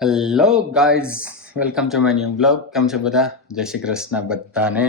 Hello guys, welcome to my new blog. કેમ છો બધા? જય શ્રી કૃષ્ણ બધાને.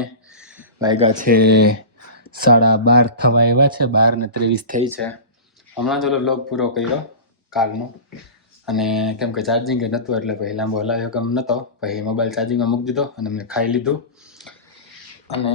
વાગ્યા છે 12:30 થવા આવ્યા છે, 12:23 થઈ છે. હમણાં જ બ્લોગ પૂરો કર્યો કાલનો, અને કેમ કે ચાર્જિંગ નહોતું એટલે પછી લાંબો હલાવ્યો કેમ નહોતો, પછી મોબાઈલ ચાર્જિંગમાં મૂકી દીધો અને મેં ખાઈ લીધું. અને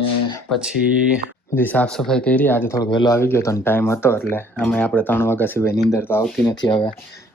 પછી બધી સાફ સફાઈ કરી. આજે થોડોક વહેલો આવી ગયો તો ટાઈમ હતો એટલે અમે આપણે 3 વાગ્યા સિવાય નીંદર તો આવતી નથી, હવે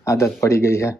આદત પડી ગઈ છે.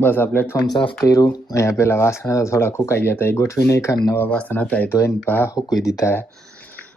બસ આ પ્લેટફોર્મ સાફ કર્યું. અહીંયા પેલા વાસણ હતા થોડા ફૂંકાઈ ગયા હતા, એ ગોઠવી નાખ્યા. નવા વાસણ હતા એ ધોઈને ભા સૂકવી દીધા.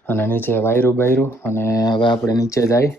અને નીચે વાયરું બાયરું. અને હવે આપણે નીચે જાય.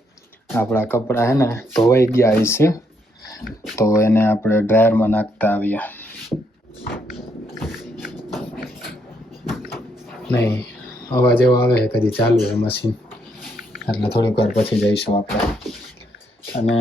આપણા કપડાં છે ને ધોવાઈ ગયા હશે તો એને આપણે ડ્રાયરમાં નાખતા આવીએ. નહીં, અવાજ એવો આવે છે કદી ચાલુ છે મશીન, એટલે થોડીક વાર પછી જઈશું આપણે. અને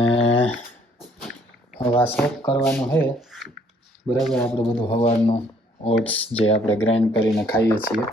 હવે શોપ કરવાનું છે બરાબર. આપણે બધું સવારનું ઓટ્સ જે આપણે ગ્રાઇન્ડ કરીને ખાઈએ છીએ,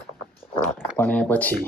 પણ એ પછી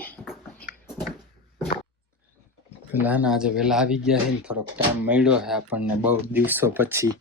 પેલા ને આજે વહેલા આવી ગયા છે ને થોડોક ટાઈમ મળ્યો છે આપણને બહુ દિવસો પછી.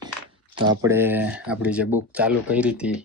તો આપણે આપણી જે બુક ચાલુ કરી હતી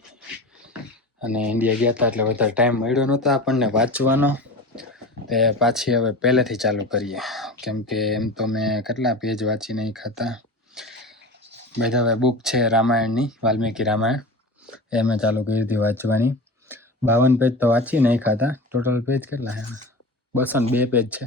અને ઇન્ડિયા ગયા હતા એટલે વધારે ટાઈમ મળ્યો નહોતો આપણને વાંચવાનો, તે પાછી હવે પહેલેથી ચાલુ કરીએ. કેમ કે એમ તો મેં કેટલા પેજ વાંચી નહીં ખાતા. બધા હવે બુક છે રામાયણની, વાલ્મીકી રામાયણ, એ મેં ચાલુ કરી હતી વાંચવાની. 52 પેજ તો વાંચી નહીં ખાતા. ટોટલ પેજ કેટલા છે? 202 પેજ છે.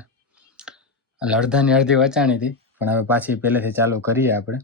એટલે અડધાની અડધી વાંચાણી હતી, પણ હવે પાછી પહેલેથી ચાલુ કરીએ આપણે.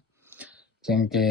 કેમ કે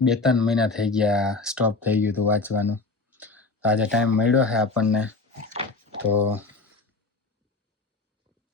2-3 મહિના થઈ ગયા સ્ટોપ થઈ ગયું હતું વાંચવાનું. આજે ટાઈમ મળ્યો છે આપણને તો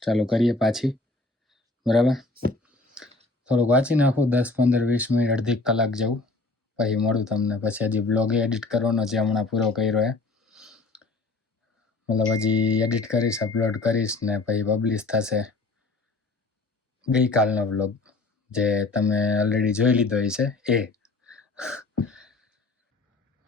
ચાલુ કરીએ પાછી, બરાબર. થોડુંક વાંચી નાખું, 10-15-20 મિનિટ, અડધી કલાક જેવું, પછી મળું તમને. પછી હજી બ્લોગ એડિટ કરવાનો છે, હમણાં પૂરો કર્યો એ, મતલબ હજી એડિટ કરીશ, અપલોડ કરીશ ને પછી પબ્લિશ થશે ગઈકાલનો બ્લોગ જે તમે ઓલરેડી જોઈ લીધો છે એ.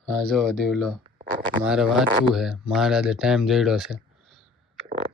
હા જો દેવલો, મારે વાંચવું છે, મારે આજે ટાઈમ જડ્યો છે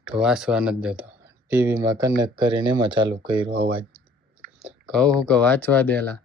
તો વાંચવા નથી દેતો. ટીવીમાં કનેક્ટ કરીને એમાં ચાલુ કર્યો અવાજ. કહું કે વાંચવા દેલા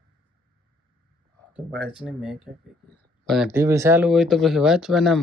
તો વાંચને મેં ક્યાં કહી. પણ ટીવી ચાલુ હોય તો પછી વાંચવાના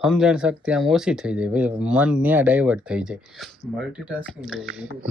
સમજણ શક્તિ આમ ઓછી થઈ જાય, મન ત્યાં ડાયવર્ટ થઈ જાય.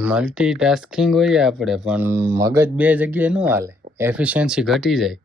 મલ્ટીટાસ્કિંગ હોય આપણે, પણ મગજ બે જગ્યાએ ન હાલે, એફિશિયન્સી ઘટી જાય.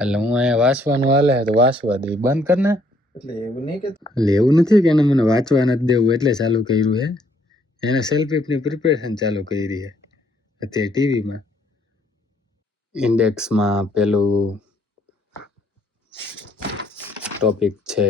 એટલે હું અહીંયા વાંચવાનું હાલે તો વાંચવા દઈ, બંધ કર ને. એટલે એવું નથી કે એને મને વાંચવા નથી દેવું એટલે ચાલુ કર્યું છે. એને સેલ્ફની પ્રિપરેશન ચાલુ કરી છે અત્યારે ટીવીમાં. ઇન્ડેક્સમાં પેલું ટોપિક છે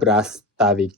પ્રાસ્તાવિક.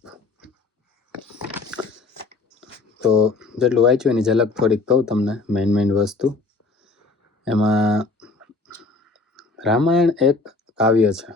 તો જેટલું વાંચ્યું એની ઝલક થોડીક કહું તમને. મેઇન વસ્તુ એમાં રામાયણ એક કાવ્ય છે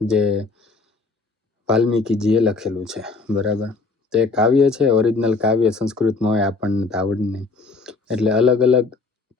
જે વાલ્મીકીજીએ લખેલું છે, બરાબર. તે કાવ્ય છે, ઓરિજિનલ કાવ્ય સંસ્કૃતમાં હોય, આપણને તો આવડે નહીં. એટલે અલગ અલગ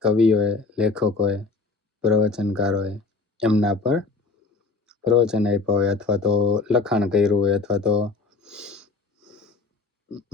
કવિઓએ, લેખકોએ, પ્રવચનકારોએ એમના પર પ્રવચન આપ્યા હોય, અથવા તો લખાણ કર્યું હોય, અથવા તો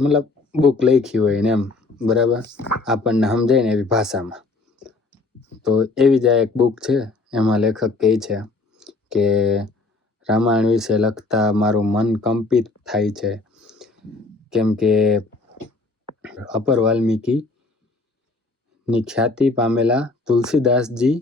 મતલબ બુક લખી હોય ને એમ, બરાબર, આપણને સમજાય ને એવી ભાષામાં. તો એવી જ આ એક બુક છે. એમાં લેખક કહે છે કે રામાયણ વિશે લખતા મારું મન કંપિત થાય છે, કેમ કે અપર વાલ્મીકી ની ખ્યાતિ પામેલા તુલસીદાસજી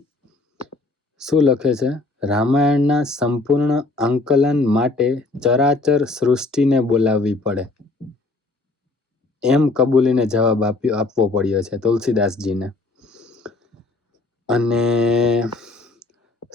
શું લખે છે? રામાયણના સંપૂર્ણ આંકલન માટે ચરાચર સૃષ્ટિને બોલાવવી પડે, એમ કબૂલીને જવાબ આપવો પડ્યો છે તુલસીદાસજીને. અને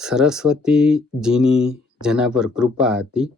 સરસ્વતીજીની જેના પર કૃપા હતી,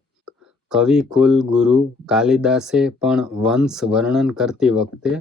કવિ કુલ ગુરુ કાલિદાસે પણ વંશ વર્ણન કરતી વખતે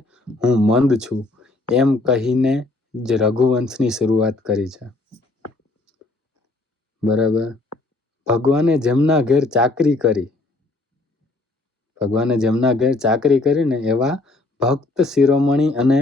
હું મંદ છું એમ કહીને જ રઘુવંશની શરૂઆત કરી છે, બરાબર. ભગવાને જેમના ઘેર ચાકરી કરીને એવા ભક્ત શિરોમણી અને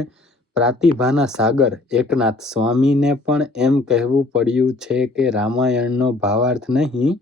પ્રાતિભાના સાગર એકનાથ સ્વામીને પણ એમ કહેવું પડ્યું છે કે રામાયણનો ભાવાર્થ નહીં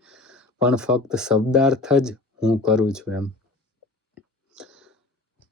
પણ ફક્ત શબ્દાર્થ જ હું કરું છું એમ.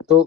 તો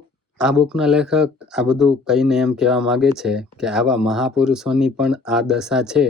આ બુકના લેખક આ બધું કહીને એમ કહેવા માંગે છે કે આવા મહાપુરુષોની પણ આ દશા છે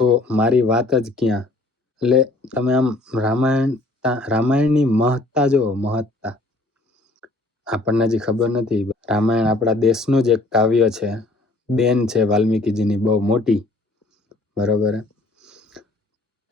તો મારી વાત જ ક્યાં. એટલે તમે આમ રામાયણની મહત્તા જો, મહત્તા આપણને હજી ખબર નથી. રામાયણ આપણા દેશનું જ એક કાવ્ય છે, દેન છે વાલ્મીકીજીની બહુ મોટી, બરોબર.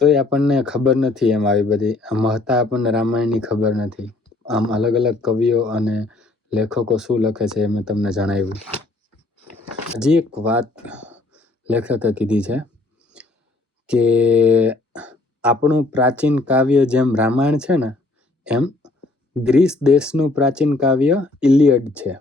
તો એ આપણને ખબર નથી એમ આવી બધી મહત્તા આપણને રામાયણની ખબર નથી. આમ અલગ અલગ કવિઓ અને લેખકો શું લખે છે એ મેં તમને જણાવ્યું. હજી એક વાત લેખકે કીધી છે કે આપણું પ્રાચીન કાવ્ય જેમ રામાયણ છે ને, એમ ગ્રીસ દેશનું પ્રાચીન કાવ્ય ઇલિયડ છે.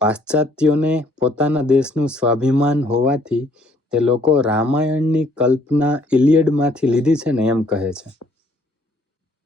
પાશ્ચાત્યોને પોતાના દેશનું સ્વાભિમાન હોવાથી તે લોકો રામાયણની કલ્પના ઇલિયડમાંથી લીધી છે ને એમ કહે છે.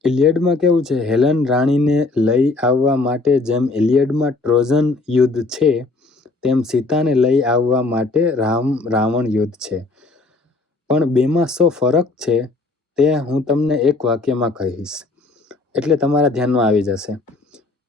ઇલિયડમાં કેવું છે, હેલન રાણીને લઈ આવવા માટે જેમ ઇલિયડમાં ટ્રોજન યુદ્ધ છે, તેમ સીતાને લઈ આવવા માટે રાવણ યુદ્ધ છે. પણ બેમાં શો ફરક છે તે હું તમને એક વાક્યમાં કહીશ, એટલે તમારા ધ્યાનમાં આવી જશે.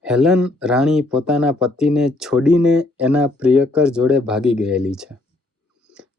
હેલન રાણી પોતાના પતિને છોડીને એના પ્રિયકર જોડે ભાગી ગયેલી છે,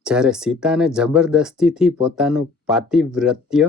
જ્યારે સીતાને જબરદસ્તીથી પોતાનું પાતિવ્રત્ય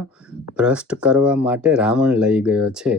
ભ્રષ્ટ કરવા માટે રાવણ લઈ ગયો છે.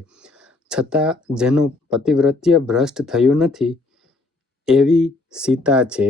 છતાં જેનું પતિવ્રત્ય ભ્રષ્ટ થયું નથી એવી સીતા છે.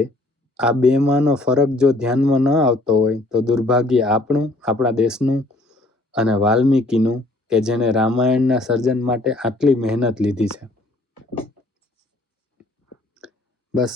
આ બેમાંનો ફરક જો ધ્યાનમાં ન આવતો હોય તો દુર્ભાગ્ય આપણું, આપણા દેશનું અને વાલ્મીકીનું, કે જેને રામાયણના સર્જન માટે આટલી મહેનત લીધી છે. બસ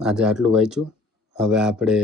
આજે આટલું વાંચ્યું. હવે આપણે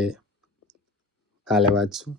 કાલે વાંચશું.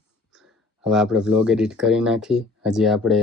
હવે આપણે વ્લોગ એડિટ કરી નાખી. હજી આપણે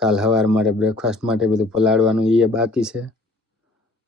કાલ સવાર માટે બ્રેકફાસ્ટ માટે બધું પલાળવાનું એ બાકી છે.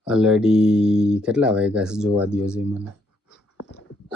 ઓલરેડી કેટલા વાગ્યા છે જોવા દો છે મને.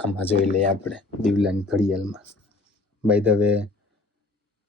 આમાં જોઈ લઈએ આપણે દિવ્લાની ઘડિયાળમાં. બાય ધ વે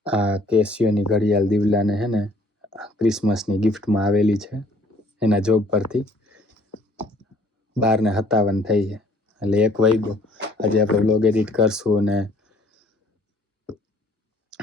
આ કેશિયોની ઘડિયાળ દિવ્લાને હે ને ક્રિસમસની ગિફ્ટમાં આવેલી છે એના જોબ પરથી. 12:57 થઈ છે, એટલે 1 વાગ્યો. હજી આપણે વ્લોગ એડિટ કરશું અને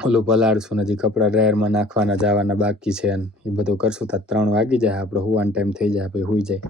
ઓલું પલાળશું, હજી કપડાં ડ્રાયરમાં નાખવાના જવાના બાકી છે, એ બધું કરશું તો 3 વાગી જાય. આપણે હુવાનો ટાઈમ થઈ જાય, પછી હુઈ જાય.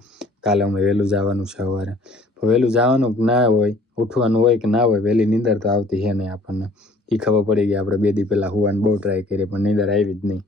કાલે અમે વહેલું જવાનું છે સવારે. વહેલું જવાનું ના હોય, ઉઠવાનું હોય કે ના હોય, વહેલી નીંદર તો આવતી છે નહીં આપણને. એ ખબર પડી ગઈ. આપણે 2 દી પહેલાં હુવાની બહુ ટ્રાય કરી પણ નીંદર આવી જ નહીં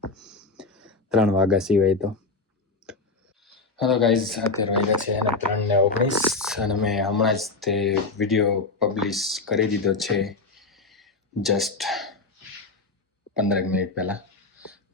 3 વાગ્યા સિવાય તો. હેલો ગાઈઝ, અત્યારે વાગ્યા છે એના 3:19 અને મેં હમણાં જ તે વિડીયો પબ્લિશ કરી દીધો છે, જસ્ટ 15 મિનિટ પહેલાં,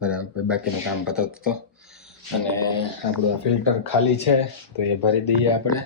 બરાબર. બાકીનું કામ બતાવતો હતો. અને આપણું ફિલ્ટર ખાલી છે તો એ ભરી દઈએ આપણે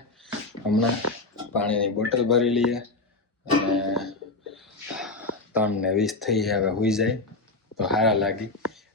હમણાં. પાણીની બોટલ ભરી લઈએ અને 3:20 થઈ જાય. હવે હુઈ જાય તો સારા લાગી,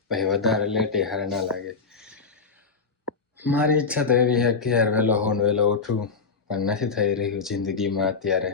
પછી વધારે લેટ એ સારા ના લાગે. મારી ઈચ્છા તો એવી છે કે યાર વહેલો હોઉં વહેલો ઉઠું, પણ નથી થઈ રહ્યું જિંદગીમાં અત્યારે.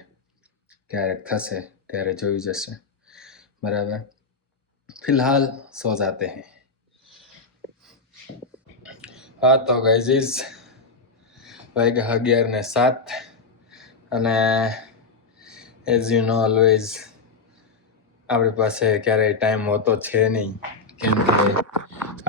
ક્યારેક થશે ત્યારે જોઈ જશે, બરાબર. ફિલહાલ સો જાતે હૈ. હા તો ગાઈઝ, વાગ્યા 11:07 અને એઝ યુ નો ઓલવેઝ આપણી પાસે ક્યારેય ટાઈમ હોતો છે નહીં, કેમ કે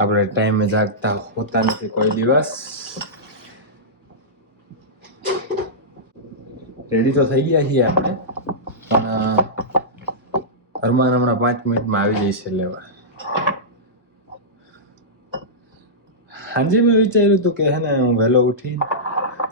આપણે ટાઈમે જાગતા હોતા નથી કોઈ દિવસ. રેડી તો થઈ ગયા છીએ આપણે, પણ હરમાન હમણાં 5 મિનિટમાં આવી જઈશે લેવા. હાજી મેં વિચાર્યું હતું કે હે ને હું વહેલો ઉઠી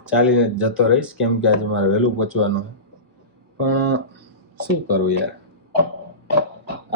ચાલીને જતો રહીશ, કેમ કે આજે મારે વહેલું પહોંચવાનું છે. પણ શું કરું યાર,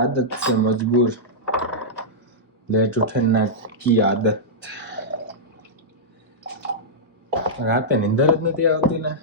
આદત છે મજબૂર. લેટ ઉઠીને કી આદત. રાતે નીંદર જ નથી આવતી ને.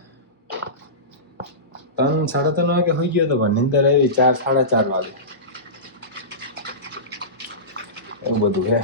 3-3:30 વાગે હોઈ ગયો તો પણ નીંદર આવી 4-4:30 વાગે. એવું બધું હે.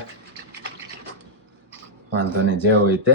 વાંધો નહીં, જે હોય તે.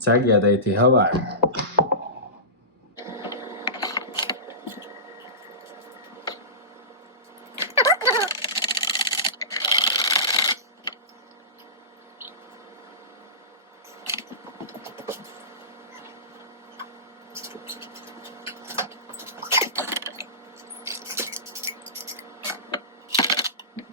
જાગ્યા ત્યાંથી સવાર.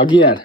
અગિયાર.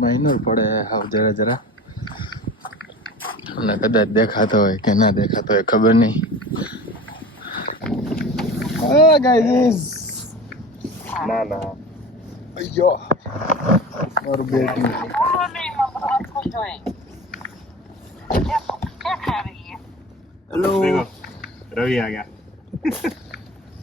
માઇનર પડે હાવ જરા જરા. તમને કદાચ દેખાતો હોય કે ના દેખાતો હોય ખબર નહીં. ગાઈસ ના ના અయ్યો મારું બેટી हेलो रवि आ गया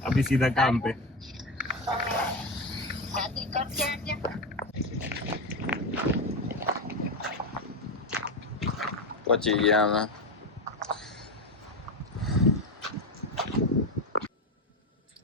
अभी सीधा काम पे पहुंची गया मैं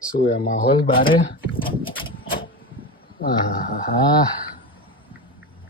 શું એ માહોલ બારે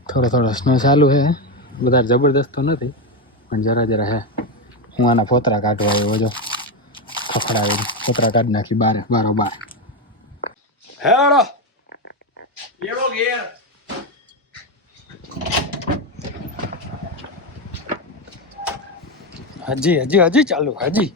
થોડો થોડો સ્નો ચાલુ છે બધા જબરદસ્ત તો નથી પણ જરા જરા હે હું આના ફોતરા કાઢવા આવ્યો જો ખખડાવી ફોતરા કાઢી નાખી બારોબાર હેડો येरो गेर હજી હજી હજી ચાલુ હજી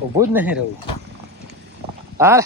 ઊભું જ નહીં રહું હા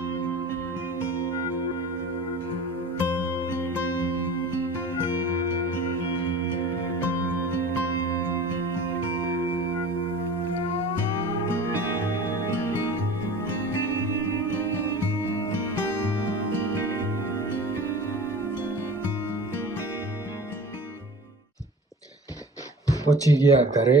પહોંચી ગયા ઘરે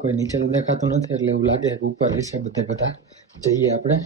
કોઈ નીચે તો દેખાતું નથી એટલે એવું લાગે કે ઉપર હશે બધા જઈએ આપણે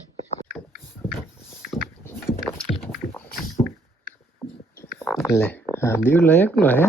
લે હા દીવલા એકલો હે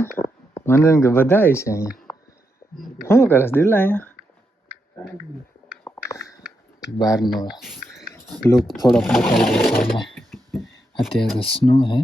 મને એમ કે બધા છે અહીંયા શું કરે દીવલા અહીંયા બહારનો લુક થોડોક બતાવી દે તમને અત્યારે સ્નો હે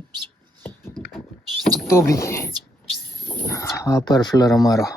તો બી અપર ફ્લોર અમારો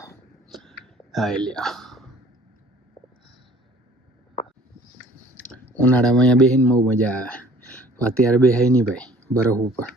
હા લ્યા ઉનાળામાં અહીંયા બેહીને બહુ મજા આવે અત્યારે બેહાય નહીં ભાઈ બરફ ઉપર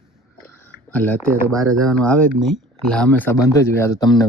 એટલે અત્યારે તો બહાર જવાનું આવે જ નહીં એટલે હંમેશા બંધ જ હોય આ તો તમને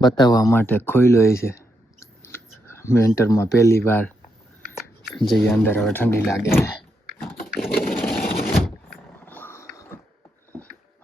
બતાવવા માટે ખોઈલો છે વિન્ટરમાં પહેલી વાર જઈએ અંદર હવે ઠંડી લાગે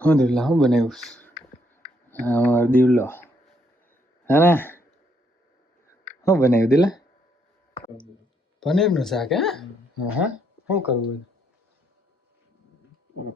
હું દીવલા શું બનાવ્યું અમારો દીવલો હા ને શું બનાવ્યું દિલા પનીરનું શાક હે હા શું કરવું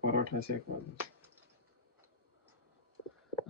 परोठा से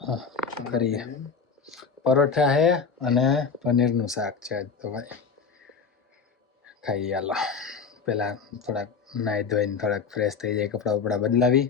હા કરીએ પરોઠા હે અને પનીરનું શાક છે આજ તો ભાઈ ખાઈએ હાલો પેલા થોડાક નાહી ધોઈને થોડાક ફ્રેશ થઈ જાય કપડાં બપડા બદલાવી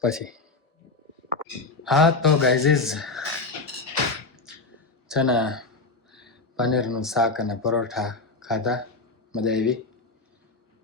પછી હા તો ગાઈઝીસ છે ને પનીરનું શાક અને પરોઠા ખાધા મજા આવી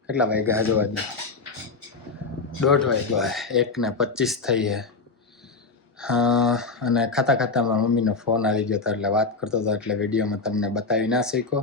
કેટલા વાગ્યા હજુ આજે 1:30 વાગ્યો 1:25 થઈ છે હા અને ખાતા ખાતામાં મમ્મીનો ફોન આવી ગયો હતો એટલે વાત કરતો હતો એટલે વિડીયોમાં તમને બતાવી ના શક્યો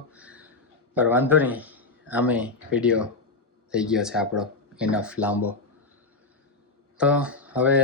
પર વાંધો નહીં આમે વિડીયો થઈ ગયો છે આપણો ઇનફ લાંબો તો હવે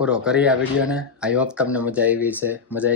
પૂરો કરીએ આ વિડીયોને આઈ હોપ તમને મજા આવી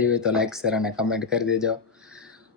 હોય તો લાઈક શેર અને કમેન્ટ કરી દેજો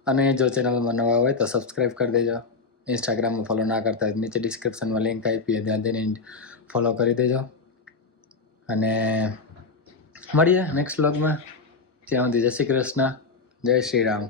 અને જો ચેનલમાં નવા હોય તો સબસ્ક્રાઈબ કરી દેજો ઇન્સ્ટાગ્રામમાં ફોલો ના કરતા હોય નીચે ડિસ્ક્રિપ્શનમાં લિંક આપી ત્યાં જઈને ફોલો કરી દેજો અને મળીએ નેક્સ્ટ વ્લોગમાં ત્યાં સુધી જય શ્રી કૃષ્ણ જય શ્રી રામ